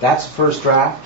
That's the first draft.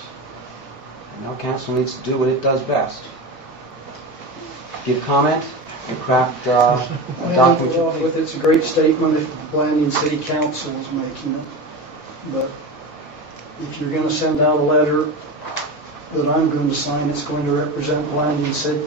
And now council needs to do what it does best. Give comment and craft a document. Well, with it's a great statement if the Blanding City Council is making it, but if you're going to send out a letter that I'm going to sign, it's going to represent Blanding City.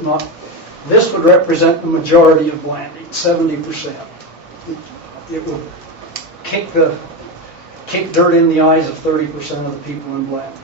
This would represent the majority of Blanding, 70%. It would kick dirt in the eyes of 30% of the people in Blanding.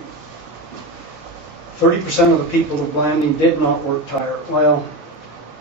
30% of the people of Blanding did not work tirelessly. Well,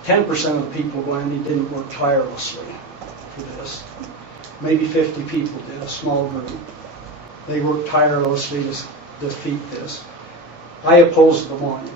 10% of the people of Blanding didn't work tirelessly for this. Maybe 50 people did, a small group. They worked tirelessly to defeat this. I opposed the monument.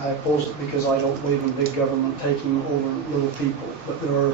I opposed it because I don't believe in big government taking over little people. But there are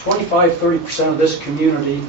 25–30% of this community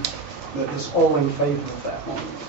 that is all in favor of that monument.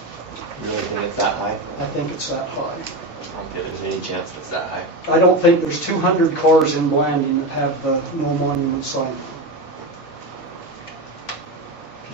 You really think it's that high? I think it's that high. I don't think there's any chance that it's that high. I don't think there's 200 cars in Blanding that have the no monument sign.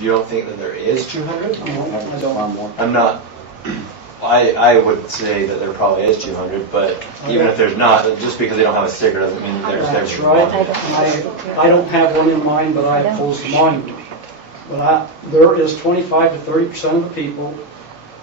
You don't think that there is 200? No, I don't. I'm not. I would say that there probably is 200, but even if there's not, just because they don't have a sticker doesn't mean there's. That's right. I don't have one in mind, but I oppose the monument. But there is 25–30% of the people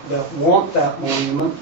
that want that monument,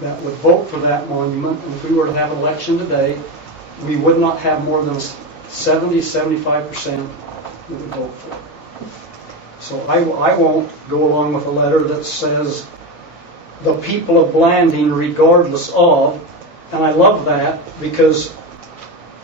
that would vote for that monument, and if we were to have an election today, we would not have more than 70–75% that would vote for it. So I won't go along with a letter that says the people of Blanding regardless of, and I love that because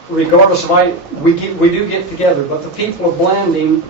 regardless of, we do get together, but the people of Blanding,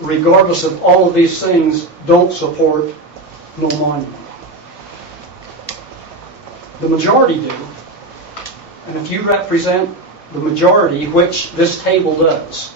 regardless of all of these things, don't support no monument. The majority do. And if you represent the majority, which this table does,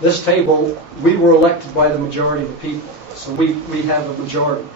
this table, we were elected by the majority of the people, so we have a majority.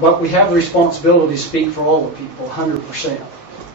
But we have the responsibility to speak for all the people, 100%,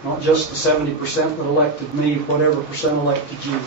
not just the 70% that elected me, whatever percent elected you.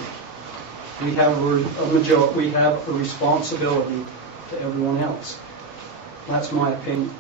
We have a majority. We have a responsibility to everyone else. That's my opinion.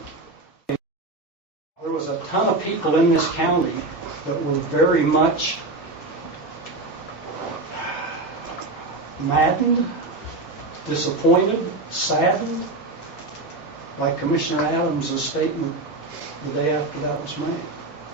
There was a ton of people in this county that were very much maddened, disappointed, saddened by Commissioner Adams' statement the day after that was made.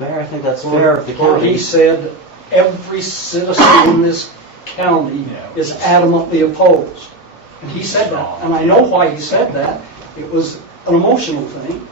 Mayor, I think that's fair of the Where county. he said every citizen in this county is adamantly opposed. And he said that. And I know why he said that. It was an emotional thing.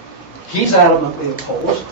He's adamantly opposed.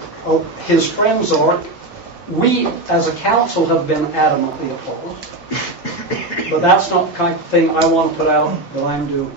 His friends are. We, as a council, have been adamantly opposed. But that's not the kind of thing I want to put out that I'm doing.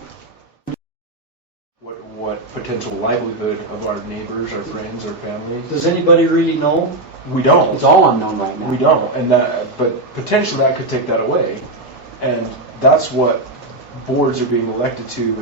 What potential livelihood of our neighbors, our friends, our families? Does anybody really know? We don't. It's all unknown right now. We don't, and but potentially that could take that away, and that's what boards are being elected to,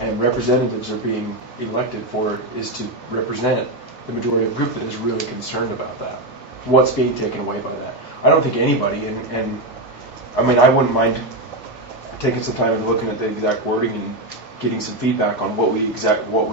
and representatives are being elected for, is to represent the majority of the group that is really concerned about that. What's being taken away by that? I don't think anybody, and I mean, I wouldn't mind taking some time and looking at the exact wording and getting some feedback on what we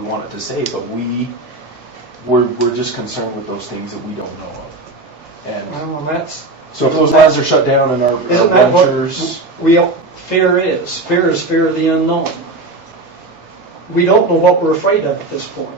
want it to say, but we're just concerned with those things that we don't know of. And Well, that's so if those lands are shut down and our Isn't that what ventures, fear is? Fear is fear of the unknown. We don't know what we're afraid of at this point.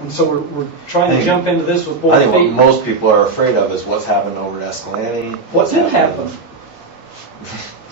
And so we're trying to jump into this with both I think what feet. most people are afraid of is what's happened over at Escalante. What did happen?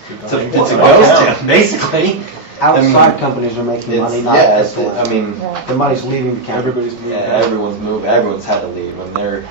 It's a ghost town, basically. Outside companies are making money, not people. I mean, The money's leaving the county. everybody's moving. everyone's moved. Everyone's had to leave when they're.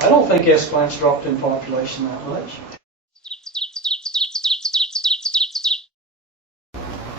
I don't think Escalante's dropped in population that much.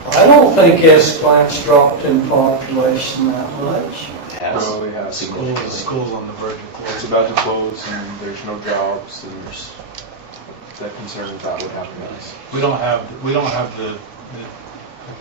I don't think Escalante's dropped in population that much. It has. Probably has. Schools on the verge of It's closing. about to close, and there's no jobs, and there's that concern that that would happen to us. We don't have the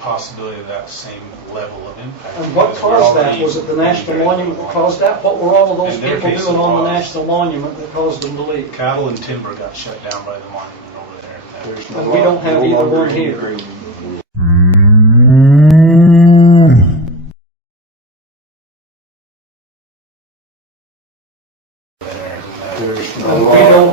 possibility of that same level of impact. And what because we're caused that? already Was it the National Monument that caused that? What were all of those And they're people facing doing on the laws. National Monument that caused them to leave? Cattle and timber got shut down by the monument over there. There's And we don't have no either longer one any here. grading.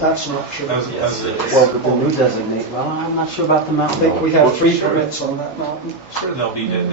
That's not true. As it is. Well, but the new designate, well, I'm not sure about the I mountain. think we have 3 Sure. permits on that mountain. Sure, they'll be in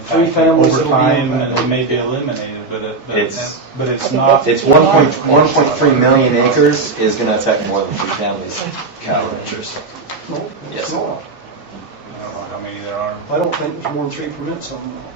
Three fact, families over that'll be time, impacted. it may be eliminated, but It's- it's not. It's 1.3 million acres is gonna affect more than 3 families, cattle ranchers. No, Yes. it's not. I don't know how many there are, I don't think there's more than 3 permits on that.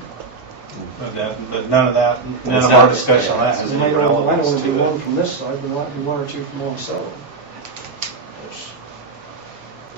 but none of that, none It's of our not- discussion on that is There any might relevance only be to one it. from this side, there might be 1 or 2 from one side.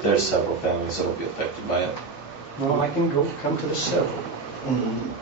There's several families that'll be affected by it. Well, I can come to the several.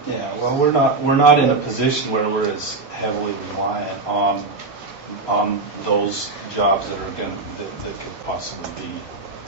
Yeah, well, we're not in a position where we're as heavily reliant on those jobs that could possibly be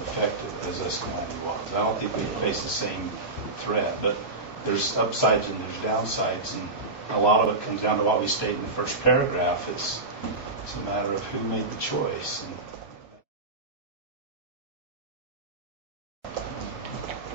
affected as Escalante was. I don't think we face the same threat, but there's upsides and there's downsides, and a lot of it comes down to what we state in the first paragraph. It's a matter of who made the choice.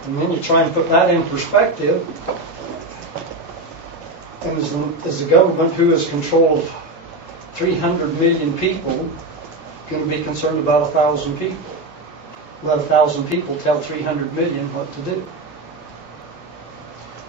And then you try and put that in perspective, and is the government, who has controlled 300 million people, going to be concerned about 1,000 people? Let 1,000 people tell 300 million what to do.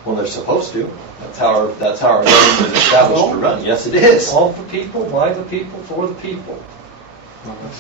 Well, they're supposed to. That's how our government is established to run. Yes, it is. Of the people, by the people, for the people.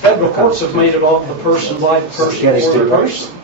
Federal courts have made it of the person, by the person, Getting for the too person.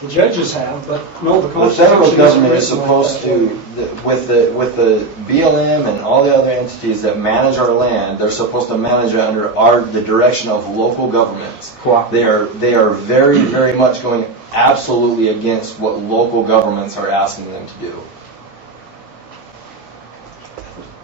The judges have, but no, the The Constitution federal isn't government is written like supposed that. to, with the BLM and all the other entities that manage our land, they're supposed to manage it under the direction of local governments. Cooperative. They are very, very much going absolutely against what local governments are asking them to do.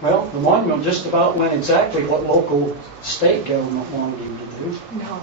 Well, the monument just about went exactly what local state government wanted him to do. No.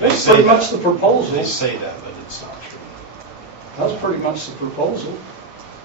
They That's say pretty that. much the proposal. They say that, but it's not true. That was pretty much the proposal.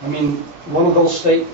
I mean, one of those state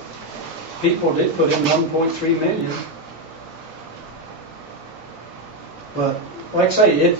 people did put in 1.3 million. But like I say,